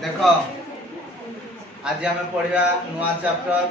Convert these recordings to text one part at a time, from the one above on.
देख आज आम पढ़ा नुआ chapter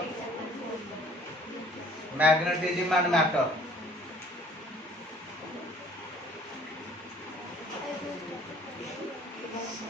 magnetism and matter.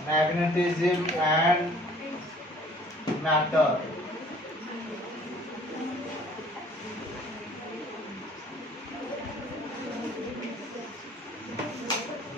Magnetism and matter.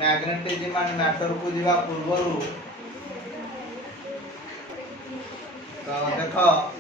Magnetism and matter को जीवा पूर्व तो देख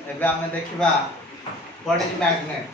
एबे आमे देखिबा व्हाट इज मैग्नेट।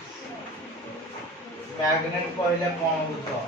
मैग्नेट कहले कोन बुझो?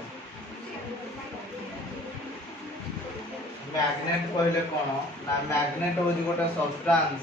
मैग्नेट कहले कोन ना मैग्नेट हो गोटे सब्सटेंस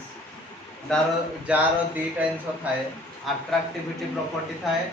जार दीटा जिनस थाए अट्रैक्टिविटी प्रॉपर्टी थाए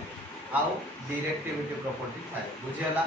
आउ डायरेक्टिविटी प्रॉपर्टी थाए बुझियला।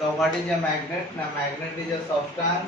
तो व्हाट इज ए मैग्नेट ना magnet is a substance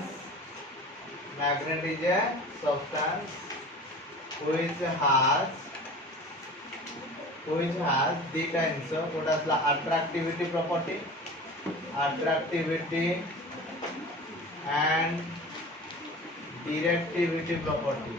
magnet is a substance which has the kinds of what is the attractivity property and directivity property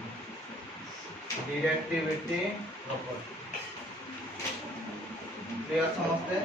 clear समझते?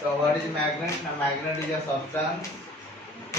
So what is magnet? Now magnet is a substance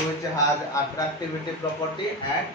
which has attractivity property and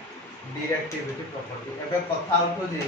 directivity property. एबे कथा उठो जे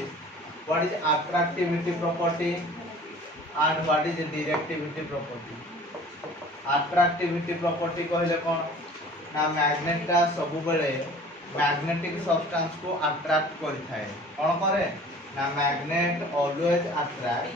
what is attractivity property and what is directivity property. Attractivity property कहले कोन ना magnet का सब बेले मैग्नेटिक सब्सटेंस को अट्रैक्ट करि थाए। कोन करे ना magnet always attract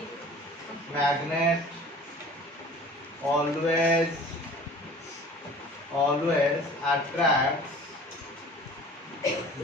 always attracts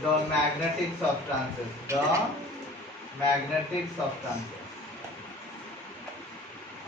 the magnetic substances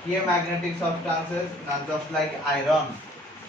here magnetic substances not just like iron,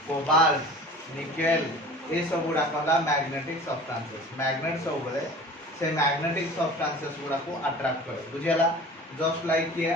cobalt, nickel ये सब गुड़ा कला मैग्नेटिक सब्सटेंसेस। मैग्नेट सब बोले से मैग्नेटिक सब्सटेंसेस गुड़ा को अट्रैक्ट करे बुझियला। जस्ट लाइक ये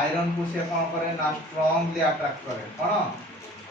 आयरन को से कोन करे ना स्ट्रांगली अट्रैक्ट करे कोन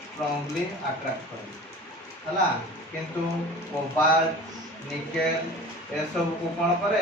स्ट्रांगली अट्रैक्ट करे हला। किंतु कोबाल्ट निकेल ए सब को कोन करे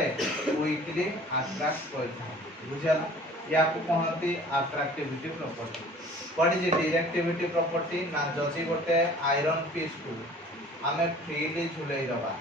वीकली अट्रैक्ट करता बुझला। या को कहती attractivity property. What is directivity property ना जसी गोटे आयरन पीस को हमें फ्रीली झुलाई दबा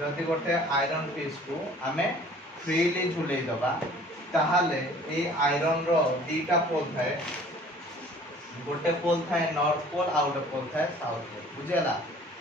जदी गोटे आयरन पीस को हमें फ्रीली झुलाई दबा ताहाले ए आयरन रो दीटा पोल थाए गोटे पोल थाए नॉर्थ पोल आ गोटे पोल थाए साउथ पोल बुझला।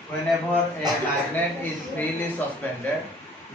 whenever a magnet is freely suspended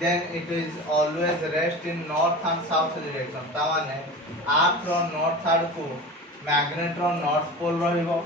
then it is always rest in north and south direction ता माने अर्थ रो नॉर्थ साइड को मैग्नेट रो नॉर्थ पोल रहिबो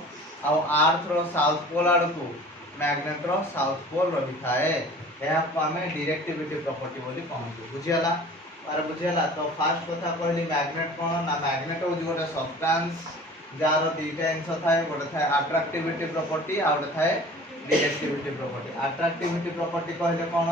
आ अर्थ रो साउथ पोल आड़ को मैग्नेट रो साउथ पोल रहि थाए। एहा को हमें डायरेक्टिविटी प्रॉपर्टी बोली कहू बुझियला। और बुझियला तो फर्स्ट कथा कहली मैग्नेट कोन ना मैग्नेट हो गोटे सब्सटेंस जार दीटा जिनस थाए गोटे थाए अट्रैक्टिविटी प्रॉपर्टी आ गोटे थाए डायरेक्टिविटी प्रॉपर्टी। अट्रैक्टिविटी प्रॉपर्टी कहले कोन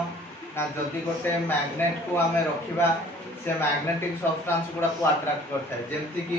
ना जदी गोटे मैग्नेट को हमें रखिबा से मैग्नेटिक सब्सटेंस गुडा को अट्रैक्ट करता है जेमति कि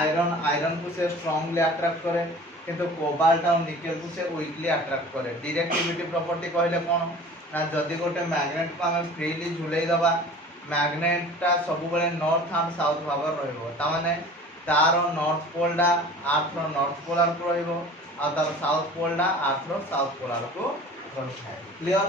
आयरन को से स्ट्रांगली अट्रैक्ट करे किंतु कोबाल्ट और निकेल को से वीकली अट्रैक्ट करे। डायरेक्टिविटी प्रॉपर्टी कहले कोन ना जदी गोटे मैग्नेट को हमें फ्रीली झुलाई दबा मैग्नेटटा सब बेले नॉर्थ एंड साउथ भाव रहइबो ता माने तार नॉर्थ पोलडा अर्थ रो नॉर्थ पोल आड़ को रहइबो आ तार साउथ पोलडा अर्थ रो साउथ पोल आड़ को रहथाय। क्लियर?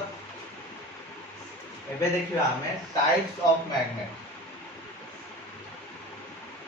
एबे देखिबा हमें types of magnet.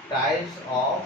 Types of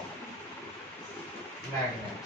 magnet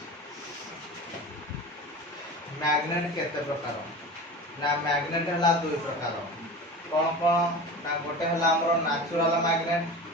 magnet केते प्रकार ना मैग्नेट हला दुई प्रकार कोन कोन ना गोटे हला हमरो नेचुरल मैग्नेट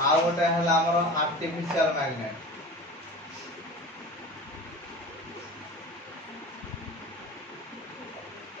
आ गोटे हला हमरो आर्टिफिशियल मैग्नेट।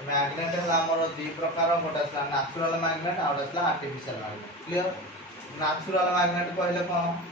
मैग्नेट हला हमरो दी प्रकार गोटे हला नेचुरल मैग्नेट आ गोटे हला artificial magnet. Clear? Natural magnet कहले कोन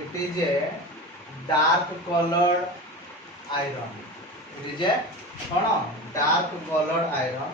it is a dark colored iron. It is a dark colored iron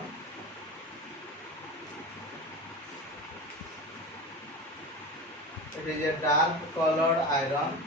It is a dark colored iron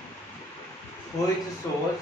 which shows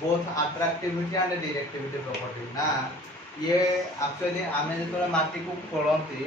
both attractivity and directivity property ना ये actually आमे जेतोले माटी को खोलंती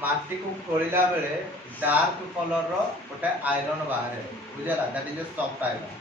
माटी को खोलिला बेले dark colour रो गोटे आयरन बाहर बुझला that is a soft iron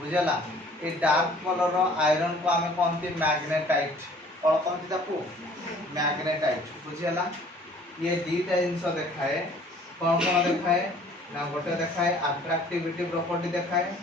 बुझला ए डार्क कलर रो आयरन को आमे कहंती मैग्नेटाइट और कहंती ताकू मैग्नेटाइट बुझला ये दीटा जिनस देखाए कौन कौन देखाए ना गोटे देखाए अट्रैक्टिविटी प्रॉपर्टी देखाए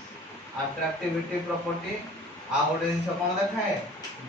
अट्रैक्टिविटी प्रॉपर्टी आ गोटे जिनस कौन देखाए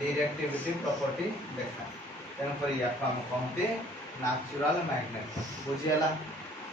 डायरेक्टिविटी प्रॉपर्टी देखाए तेन पर या हम कहते नेचुरल मैग्नेट बुझियला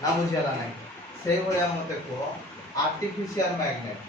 ना बुझियला नहीं सेही भलिया मते को artificial magnet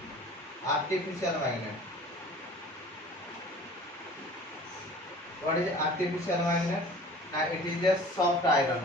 what is artificial magnet now it is a soft iron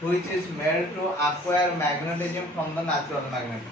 which is made to acquire magnetism from the natural magnet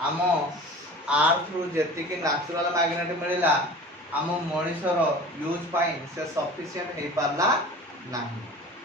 आम अर्थ रु जेतिकी नेचुरल मैग्नेट मिलला आम मनुष्यर यूज पाई से सफिशिएंट हे पारला नाही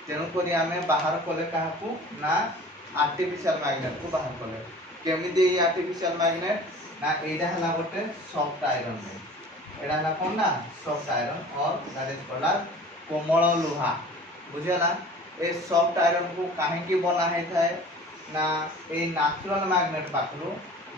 तेनु करी आमे बाहर कले काहाकू ना आर्टिफिशियल मैग्नेट को बाहर कले केमिति आर्टिफिशियल मैग्नेट ना एडा हला गोटे सॉफ्ट आयरन एडा हला कोन ना सॉफ्ट आयरन और दैट इज कॉल्ड कोमल लोहा बुझला ए सॉफ्ट आयरन को काहे की बना है थाए ना ए नेचुरल मैग्नेट पाखरु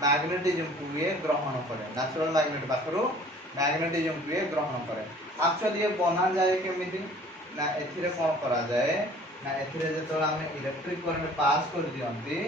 मैग्नेटिज्म को ये ग्रहण करे नेचुरल मैग्नेट पाखरु मैग्नेटिज्म को ये ग्रहण करे एक्चुअली ये बना जाए केमिति ना एथिरे कोन करा जाए ना एथिरे जेतो हम इलेक्ट्रिक करंट पास कर दियंती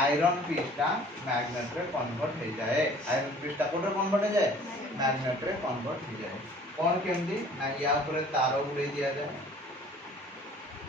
आयरन पीसटा मैग्नेट रे कन्वर्ट हो जाए आयरन पीसटा कोडे कन्वर्ट हो जाए मैग्नेट रे कन्वर्ट हो जाए कोन केमदी ना या ऊपर तार उड़े दिया जाए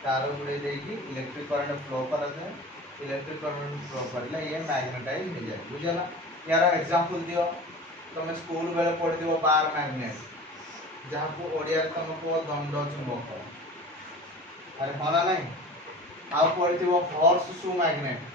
तार उड़े देकी इलेक्ट्रिक करंट फ्लो करा जाए इलेक्ट्रिक करंट फ्लो करले ये मैग्नेटाइज हो जाए बुझला यार एग्जांपल दियो तुम स्कूल बेले पढ़ दियो बार मैग्नेट जहां को ओडिया तुमको दंड चुंबक अरे होला नहीं आउ पढ़ दियो हॉर्स शू मैग्नेट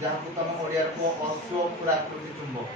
जहां को तुम ओडिया को अश्व पुराकृति चुंबक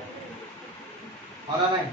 होला नहीं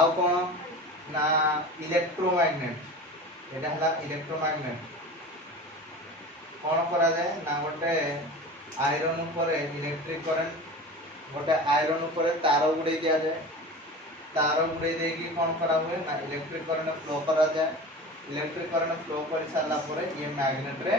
आउ कोन ना इलेक्ट्रोमैग्नेट एटा हला इलेक्ट्रोमैग्नेट कोन करा जाए ना गोटे आयरन ऊपर इलेक्ट्रिक करंट गोटे आयरन ऊपर तार गुड़े दिया जाए तार गुड़े देकी कोन करा हुए ना इलेक्ट्रिक करंट फ्लो करा जाए इलेक्ट्रिक करंट फ्लो कर साला परे ये मैग्नेट रे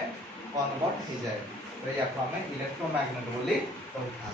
कन्वर्ट हो जाए तो या को हमें इलेक्ट्रोमैग्नेट बोली कहथां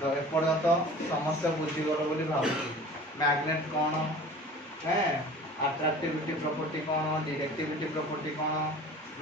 तो ए पर्यंत समस्त बुझी गलो बोली भाबुची मैग्नेट कोन है अट्रैक्टिविटी प्रॉपर्टी कोन डायरेक्टिविटी प्रॉपर्टी कोन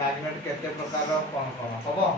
मैग्नेट केते प्रकार कोन कोन हबो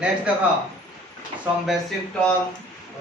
नेक्स्ट देखो some basic term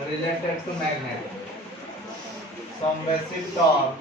related to magnet some basic term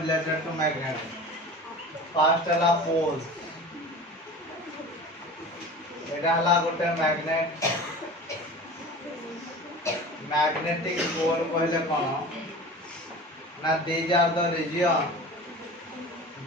related to magnet first है poles एटा हला गोटे मैग्नेट मैग्नेटिक पोल कहले कोन ना these are the region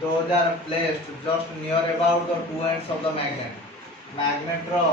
those are placed just near about the two ends of the magnet magnet रो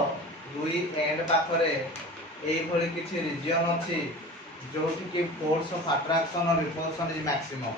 दुई and पाखरे एई भली किछि रीजन अछि जोठी कि force of attraction or repulsion is maximum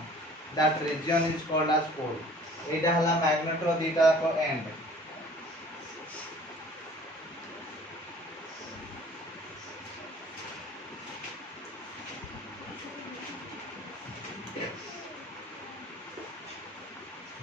that region is called as pole एटा हला magnet रो दीटा को एंड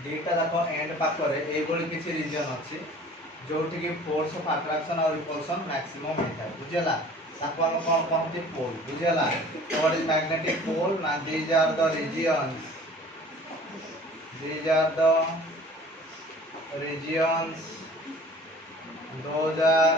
दीटा जाक एंड पाखरे एई भली किछि रीजन अछि जोठी कि force of attraction or repulsion maximum होता है बुझला ताको हम कोन कहते पोल बुझला व्हाट इज मैग्नेटिक पोल ना these are the regions those are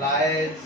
lies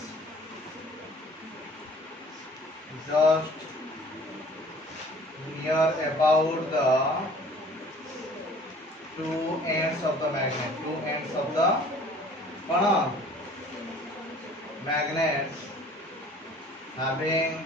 just near about the two ends of the magnet having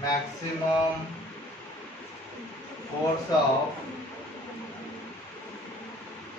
maximum force of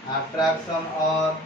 attraction or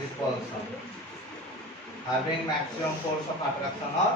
repulsion, having maximum force of attraction or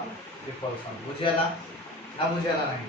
repulsion. बुझेला ना बुझेला नहीं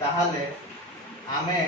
ताहले आमे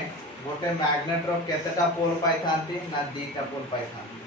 गोटे magnet रो केतेटा पोल पाई थांती ना दीटा पोल पाई थांती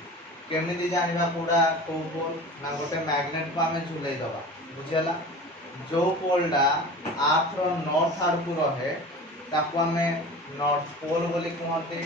केमिति जानिबा कोडा को पोल ना गोटे मैग्नेट को आमे झुलाई दबा बुझेला जो पोलडा आर्थ रो नॉर्थ आड़ को रहे ताको आमे नॉर्थ पोल बोली कहते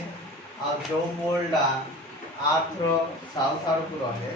आ जो पोलडा आर्थ रो साउथ आड़ को रहे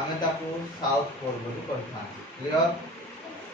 आमे ताको साउथ पोल बोली कहता क्लियर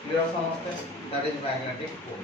क्लियर समझते दैट इज मैग्नेटिक पोल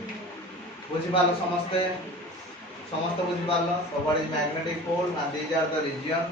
बुझी पालो समझते समस्त बुझी पालो so what is magnetic pole and these are the region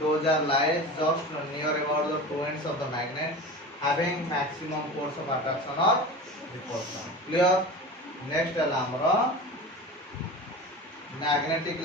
those are lies just near about the two ends of the magnet having maximum force of attraction or repulsion clear next है हमारा magnetic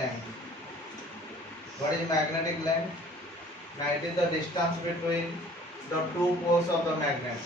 length what is magnetic length now it is the distance between the two poles of the magnet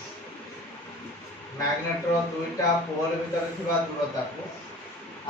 magnet रो दुईटा pole भीतर थिबा दूरता को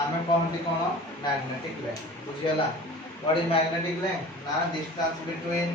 आमे कहंती कोन मैग्नेटिक लेंथ बुझियला व्हाट इज मैग्नेटिक लेंथ ना distance between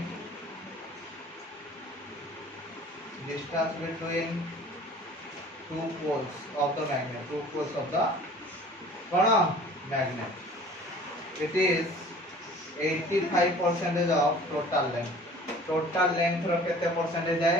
two poles of the magnet two poles of the कोन magnet it is 85% of total length रो केते परसेंटेज है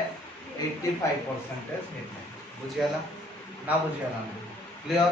85% है बुझियाला ना बुझियाला नहीं क्लियर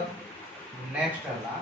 नेक्स्ट हला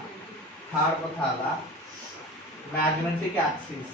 थर्ड कथा हला मैग्नेटिक एक्सिस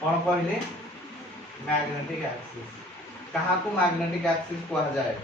कोन कहले मैग्नेटिक एक्सिस कहा को मैग्नेटिक एक्सिस कहा जाए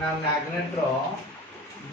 ना मैग्नेट रो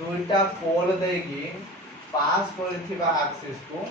दुईटा पोल देगी पास करथिबा एक्सिस को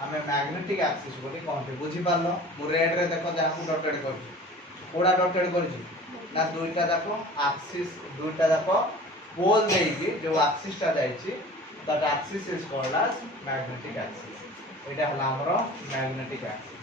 हमें मैग्नेटिक एक्सिस बोली कहते बुझी पालो मु रेड रे देखो जाको डॉटेड करछि कोडा डॉटेड करछि ना दुईटा जाको एक्सिस दुईटा जाको पोल देगी जो एक्सिस टा जाईची that axis is called as magnetic axis एटा हला हमरो मैग्नेटिक एक्सिस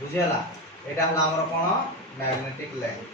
बुझियला एटा हला हमरो कोन मैग्नेटिक लेंथ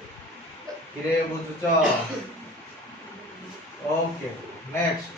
किरे बुझुचो ओके नेक्स्ट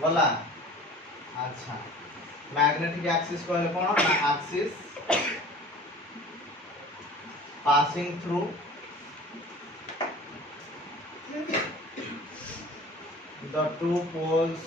बोला अच्छा मैग्नेटिक एक्सिस कहले कोन ना axis passing through the two poles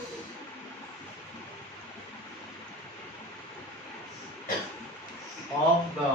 of the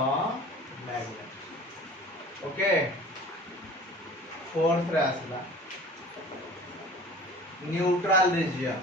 magnet okay fourth रे आसला neutral region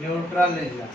neutral region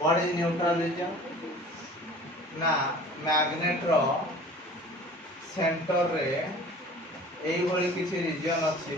what is neutral region ना मैग्नेट रो सेंटर रे एई भली किछि रीजन अछि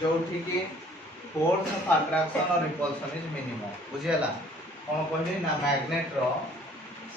जोठी की force of attraction or repulsion is minimum बुझियला कोन कहली ना मैग्नेट रो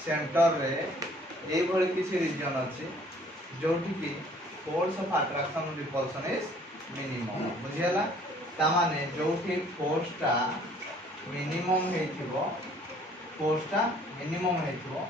सेंटर रे एई भली किछि रीजन अछि जोठी की force of attraction or repulsion is minimum बुझियला तामाने जोठी फोर्सटा मिनिमम हेथिबो फोर्सटा मिनिमम हेथिबो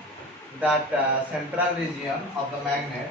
that central region of the magnet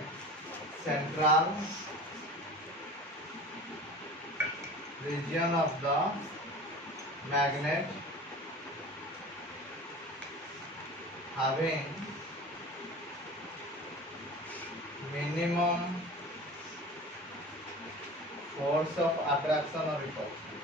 central region of the magnet having minimum force of attraction or repulsion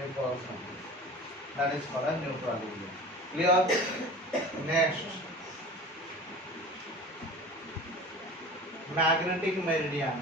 repulsion that is called a neutral region clear next magnetic meridian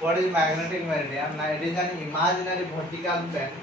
what is magnetic meridian now it is an imaginary vertical plane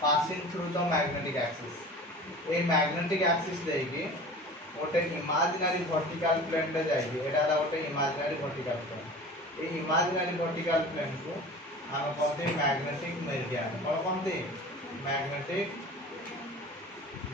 passing through the magnetic axis a magnetic axis देगी गोटे imaginary vertical plane रे जाएगी एटा गोटे imaginary vertical plane ए imaginary vertical plane को हम कहते हैं magnetic meridian और कहते हैं magnetic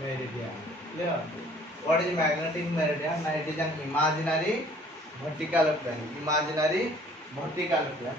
meridian clear what is magnetic meridian now it is an imaginary vertical plane, imaginary vertical plane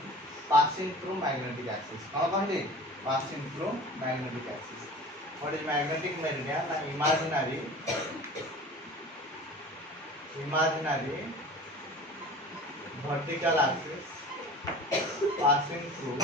passing through magnetic axis. कौन कहली? Passing through magnetic axis. What is magnetic meridian? An imaginary vertical axis passing through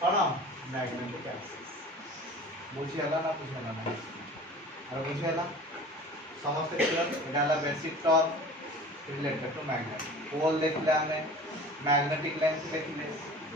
कौन magnetic axis. बुझिएला ना बुझिएला ना और बुझिएला समस्त clear एटा हला basic term related to magnet pole देखले हमें मैग्नेटिक लेंथ देखले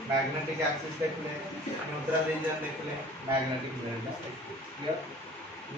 मैग्नेटिक एक्सिस देखले न्यूट्रल रीजन देखले मैग्नेटिक मेरिडियन क्लियर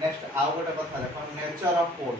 नेक्स्ट आउ गोटे कथा देखो नेचर ऑफ पोल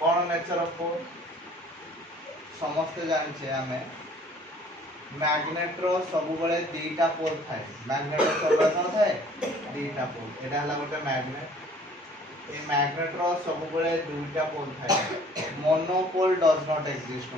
कौन नेचर ऑफ पोल समस्त जानछे हमें मैग्नेट रो सब बळे दीटा पोल थाए मैग्नेट रो सब कोन थाए दीटा पोल एटा हला गोटे मैग्नेट ए मैग्नेट रो सब बळे दुईटा पोल थाए monopole does not exist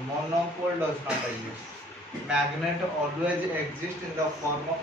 magnet always exist in the form of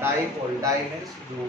dipole di means दो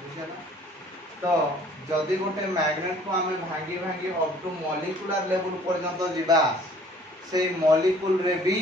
बुझिया तो जदि गोटे मैग्नेट को हमें भांगी अप टू मॉलिक्यूलर लेवल पर्यंत जीवा से मॉलिक्यूल रे भी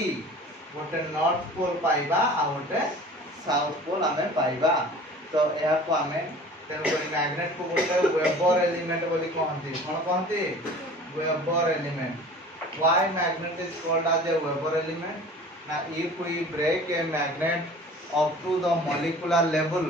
गोटे नॉर्थ पोल पाइबा आ गोटे साउथ पोल हमें पाइबा तो यह को हमें तेन मैग्नेट को गोटे वेबर एलिमेंट बोली कहंती कोन कहंती weber element why magnet is called as a weber element ना if we break a magnet up to the molecular level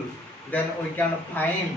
then we can find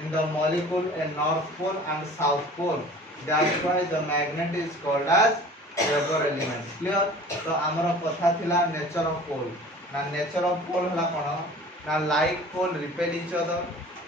in the molecule a north pole and south pole that's why the magnet is called as Weber element clear तो हमरो कथा थिला nature of पोल ना nature of पोल हला कोन ना like pole repel each other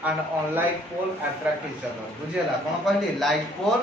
and unlike pole attract each other बुझियला कोन कहली like pole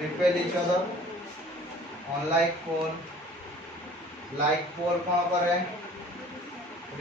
repel each other unlike pole कोन करे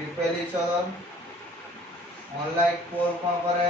repel each other unlike pole कोन करे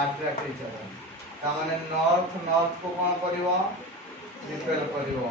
अट्रैक्ट इच अदर ता माने नॉर्थ को कोन करिवो रिपेल करिवो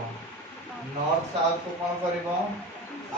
नॉर्थ साउथ को कोन करिवो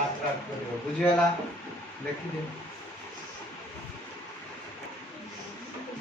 अट्रैक्ट करिवो बुझियला देखि दे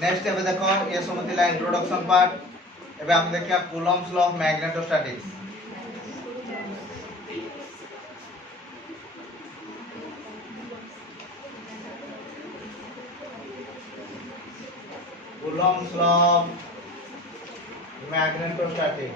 नेक्स्ट एबे देखो ये सब थिला इंट्रोडक्शन पार्ट एबे हम देखिया Coulomb's law of magnetostatics Coulomb's law of magnetostatic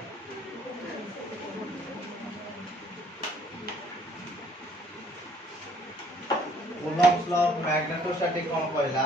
Coulomb's law of magnetostatic कोन कहला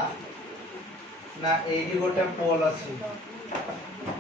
ना एडी गोटे पोल अछि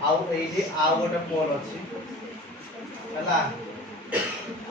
आउ एडी आउ गोटे पोल अछि हला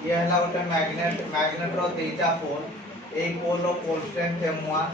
ये हला गोटे मैग्नेट रो दुईटा पोल ए पोल रो पोल स्ट्रेंथ m1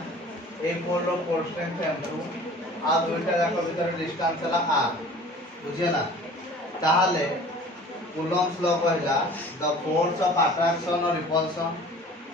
ए पोल रो पोल स्ट्रेंथ m2 आ दुईटा जाक भीतर डिस्टेंस हला r बुझियला ताहले कूलम्ब्स लॉ कहला the force of attraction or repulsion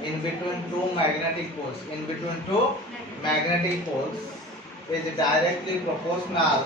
in between two magnetic poles is directly proportional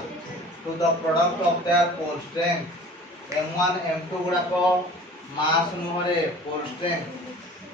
to the product of their pole strength m1 m2 गुड़ा को mass नुहरे pole strength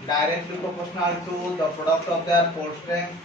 directly proportional to the product of their pole strength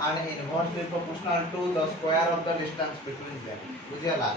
and inversely proportional to the square of the distance between them बुझियला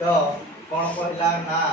तो कोन कहला ना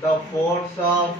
the force of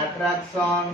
attraction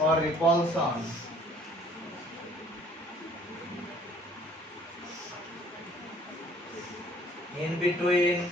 or repulsion in between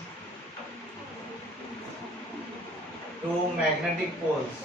two magnetic poles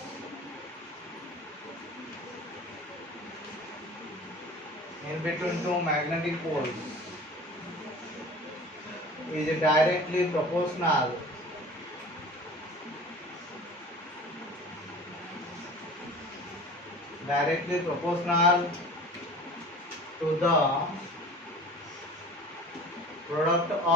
is directly proportional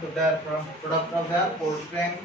to the product of their pole strength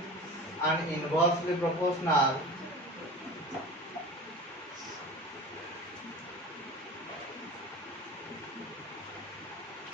and inversely proportional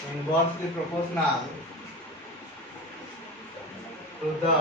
inversely proportional to the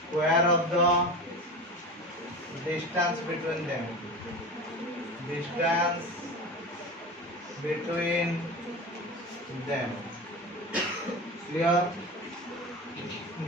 square of the distance between them. Distance between them. Clear?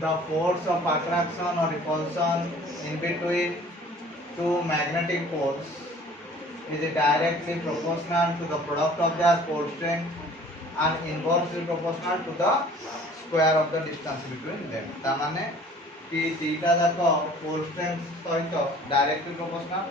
The force of attraction or repulsion in between two magnetic poles is directly proportional to the product of their pole strength and inversely proportional to the square of the distance between them. तामाने कि तीटा जाक pole strength सहित directly proportional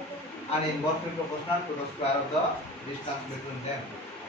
and inversely proportional to the square of the distance between them.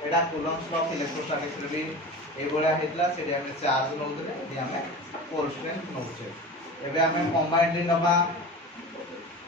Etah Coulomb's law of electrostatics रे भी ए भलिया हेतला सेडी हमें charge नउतले जे हमें pole strength नउचे. एबे हमें combined नबा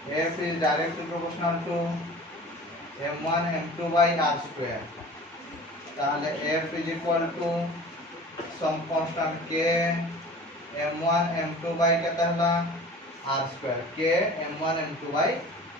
F is directly proportional to m1 m2 by r square. ताहले F is equal to some constant k m1 m2 by केता हला r square. K m1 m2 by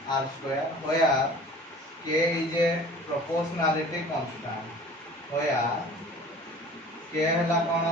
r square where k is a proportionality constant. where k हला कोन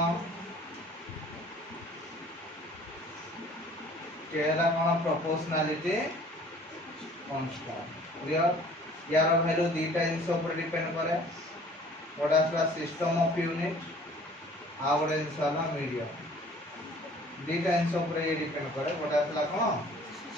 k हला कोन proportionality constant. Clear? यार value दीटा जिनिस ऊपर depend करे. What is the system of unit आवर जिनिस मीडियम दीटा जिनिस ऊपर ये डिपेंड करे. व्हाट इज द कोन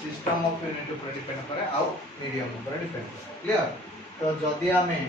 सिस्टम ऑफ यूनिट ऊपर डिपेंड करे आउ मीडियम ऊपर डिपेंड करे. क्लियर? तो जदी हमें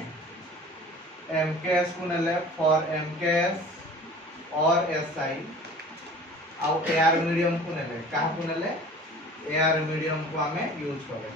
mks को नेले फॉर mks और si आउ एयर मीडियम को नेले कहा को नेले एयर मीडियम को हमें यूज करे.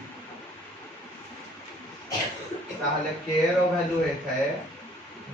ताहले k रो वैल्यू हेथाय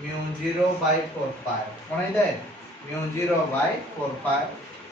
μ0 by 4 pi कोन हेथाय μ0 by 4 pi.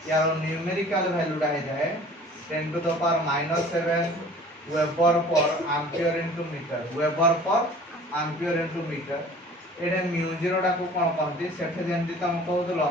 यार न्यूमेरिकल वैल्यू डा हेथाय 10 to the power -7 weber per ampere into metre. Weber per ampere into metre. एडे μ0 डा को कोन कहंती सेठे जेंति तम कहउतलो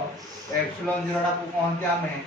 एप्सिलॉन 0 डा को कहंती हमें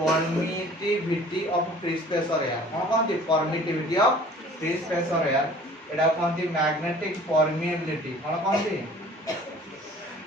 permittivity of free space or air. कोन कहंती permittivity of free space or air. एडा कहंती मैग्नेटिक परमिएबिलिटी. कोन कहंती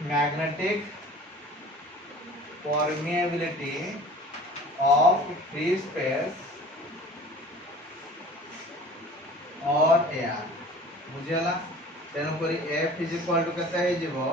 magnetic permeability of free space or air. बुझेला? तेनु करी F इज इक्वल टू केते हे जिवो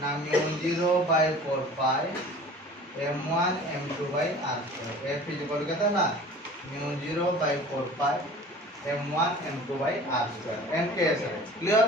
ना μ0 by 4 pi m1 m2 by r square. F is equal to केते ना μ0 by 4 pi m1 m2 by r square. m case रे. Clear?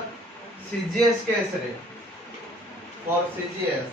CGS case रे for CGS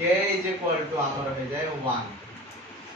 k is equal to हमर हो जाए 1.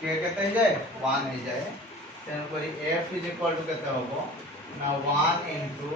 k केते हे जाए 1 हे जाए. तेनु करी F इज इक्वल टू केते होबो ना 1 into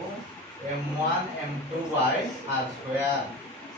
m1 m2 by r square.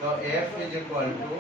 So F is equal to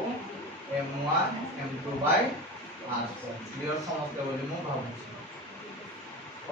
m1 m2 by r square. Clear समझते बोली मु भाबु.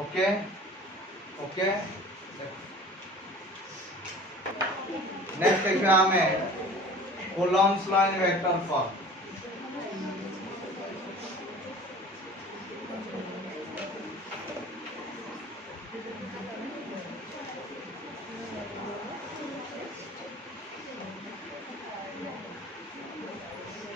Okay okay. नेक्स्ट देखिए हमें Coulomb's law in vector form.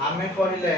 हमें कहले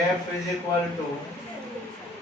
F is equal to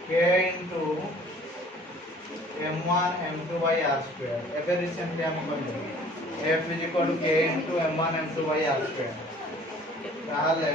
k into m1 m2 by r square. एबे recently हम कहले F is equal to k into m1 m2 by r square. ताहले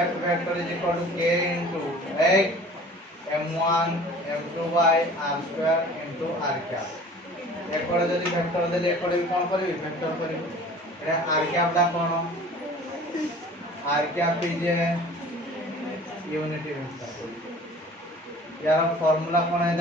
F vector is equal to k into m1 m2 by r square into r cap. एकड़े जदी vector देले एकड़े भी कोन करबी vector करबी. एटा r cap दा कोन r cap is unity vector. यार formula कोन है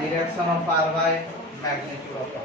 direction of r by magnitude of r.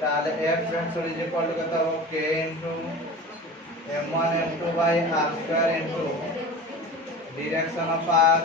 ताले f vector is equal to केता हो k into m1 m2 by r square into direction of r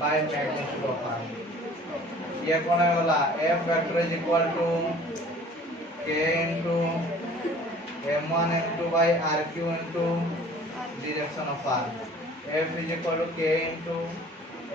by magnitude of r. ये कौन है वाला f vector is equal to k into m1 m2 by rq into direction of r. F is equal to K into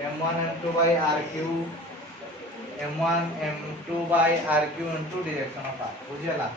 M1 M2 by R cube M1 M2 by R cube into direction of R বুঝিলা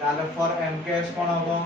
তাহলে for MKS কোন হবো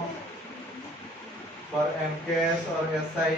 for MKS or SI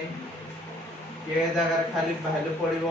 K জায়গায় খালি value পড়িব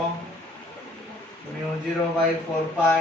mu 0 by 4 pi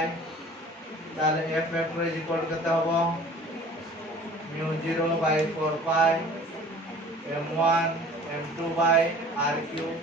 তাহলে F vector is equal to কত হবো mu 0 by 4 pi M1 M2 by R cube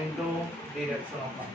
into direction of R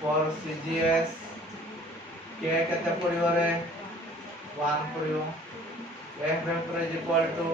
for CGS K কেতে পড়িব রে 1 পড়িব F vector is equal to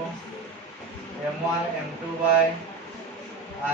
M1 M2 by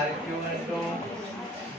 R cube into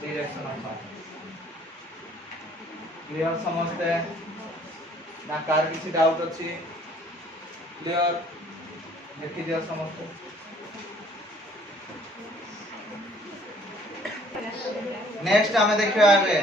direction of R clear समझते ना car किसी doubt अच्छी clear देखी दिया समझते next हमें देखियो आगे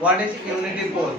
what is unity pole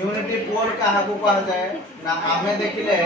unity pole कहा को कहा जाए ना हमें देखिले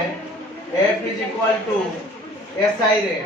F is equal to SI रे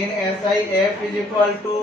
in SI F is equal to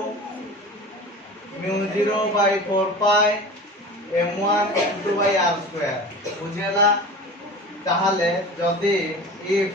mu 0 by 4 pi M1 M2 by R square বুঝিলা তাহলে যদি if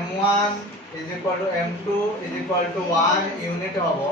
M1 is equal to M2 is equal to 1 unit হবো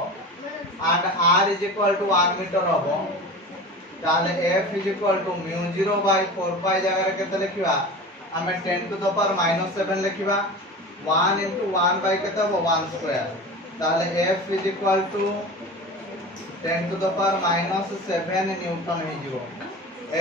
and R is equal to 1 meter হবো তাহলে F is equal to mu 0 by 4 pi জায়গায় কেতে লিখিবা আমি 10 to the power -7 লিখিবা 1 into 1 by কেতে হবো 1 স্কয়ার তাহলে F is equal to 10 to the power -7 Newton হই যাব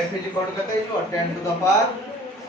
F is equal to কেতে হই যাব 10 to the power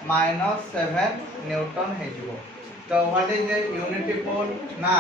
-7 নিউটন হই যাব তো what is the unity pole না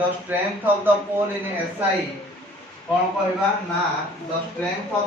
the strength of the pole in SI কোন কইবা না the strength of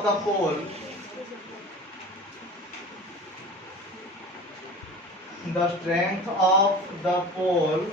the pole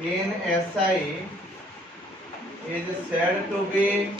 in SI is said to be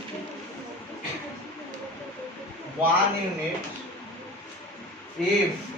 1 unit if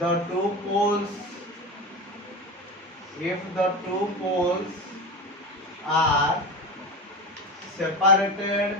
the two poles are separated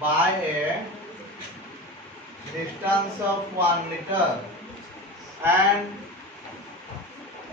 by a distance of 1 meter and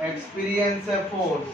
experience a force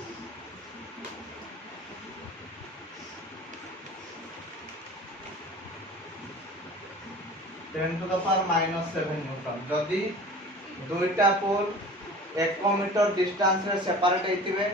(10 to the power -7 Newton जदि दुईटा पोल 1 metre distance रे separate हेतिबे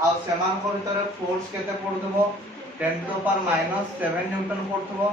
आ समान को भीतर force केते पड़थबो 10 to the power -7 Newton पड़थबो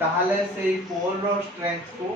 ताहले सेही पोल रो strength को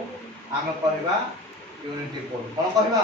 हम कहबा यूनिटी पोल कोन कहबा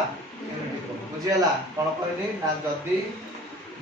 यूनिटी पोल बुझियला कोन कहली ना जदि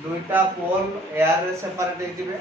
दुईटा पोल एयर रे सेपरेट हेतिबे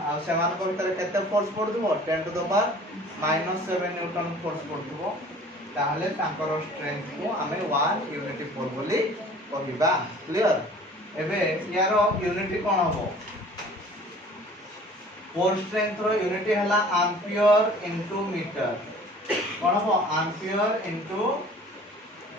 आ समान को भीतर केते फोर्स पड़थबो 10 to the power -7 newton force पड़थबो ताहले तांकर स्ट्रेंथ को हमें 1 यूनिटी पोल बोली कहबा क्लियर एबे यारो यूनिटी कोन हो पोल स्ट्रेंथ रो यूनिट हला एम्पियर इनटू मीटर कोन हो ampere into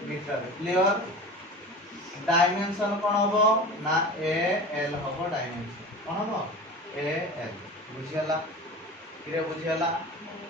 metre clear dimension कोन हो ना ए एल हो डायमेंशन कोन हो ए एल बुझियला किरे बुझियला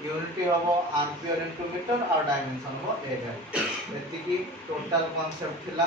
यूनिट हो एम्पियर इनटू मीटर और डायमेंशन हो ए एल एति की टोटल कांसेप्ट थिला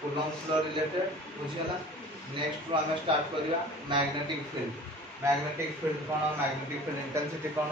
कूलम्ब्स लॉ रिलेटेड बुझियला नेक्स्ट रो हमें स्टार्ट करिया मैग्नेटिक फील्ड कोन मैग्नेटिक फील्ड इंटेंसिटी कोन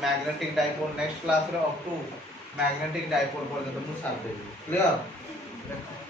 मैग्नेटिक डाइपोल नेक्स्ट क्लास रे अप टू मैग्नेटिक डाइपोल पर्यंत मु साथ देबी क्लियर